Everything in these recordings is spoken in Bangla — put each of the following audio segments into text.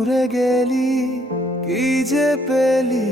দূরে গেলি, কি যে পেলি,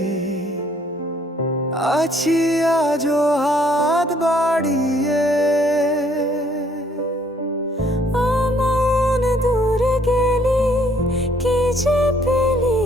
আছি আজও হাত বাড়িয়ে। আমার দূরে গেলি, কি যে পেলি,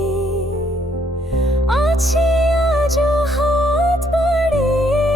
আছি আজও হাত বাড়িয়ে।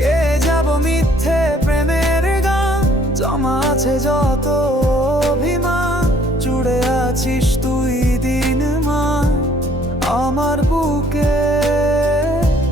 গে যাব মিথ্যে প্রেমের গান, জমা আছে যত অভিমান, জুড়ে আছিস তুই দিনমান আমার বুকে।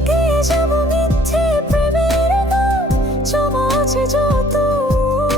গে যাব মিথ্যে প্রেমের গান, জমা আছে যত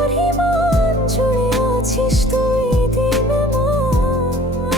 অভিমান, জুড়ে আছিস তুই দিনমান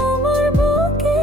আমার বুকে।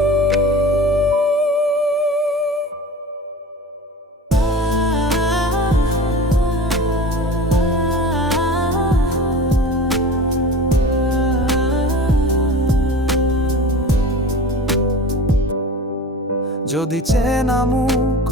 যদি চেনা মুখ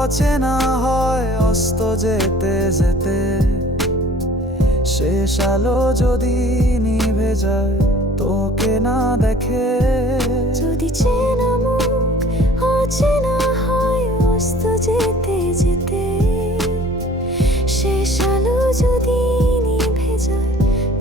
অচেনা হয় অস্ত যেতে যেতে, শেষ আলো যদি নিভে যায় তোকে না দেখে। যদি চেনা মুখ অচেনা হয় অস্ত যেতে যেতে, শেষ আলো যদি নিভে যায়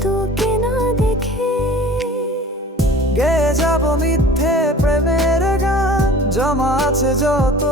তোকে না দেখে। গে যাব মিথ্যে প্রেমের গান, জমা আছে যত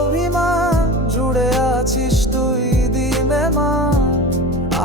অভিমান, জুড়ে আছিস তুই দিনমান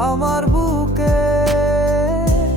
আমার বুকে।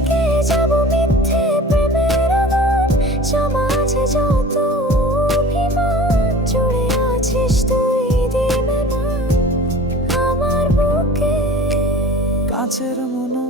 গে যাব মিথ্যে প্রেমের গান, জমা আছে যত অভিমান, জুড়ে আছিস তুই দিনমান আমার বুকে। কাঁচের মনো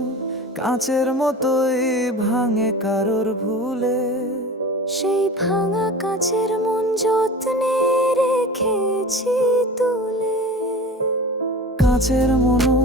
কাঁচের মতোই ভাঙে কারোর ভুলে, সেই ভাঙা কাচের মন যত্নে রেখেছি তুলে। কাঁচের মনো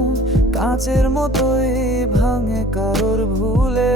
কাঁচের মতোই ভাঙে কারোর ভুলে,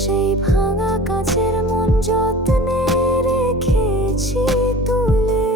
সেই ভাঙা কাচের মন যত্নে রেখেছি তুলে।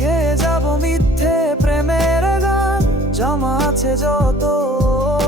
গে যাব মিথ্যে প্রেমের গান, জমা আছে যত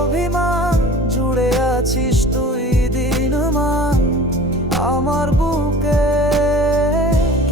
অভিমান, জুড়ে আছিস তুই দিনমান আমার বুকে।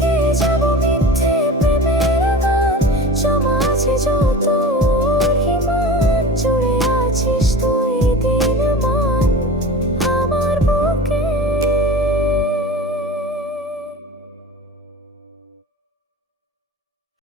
গে যাব মিথ্যে প্রেমের গান, জমা আছে যত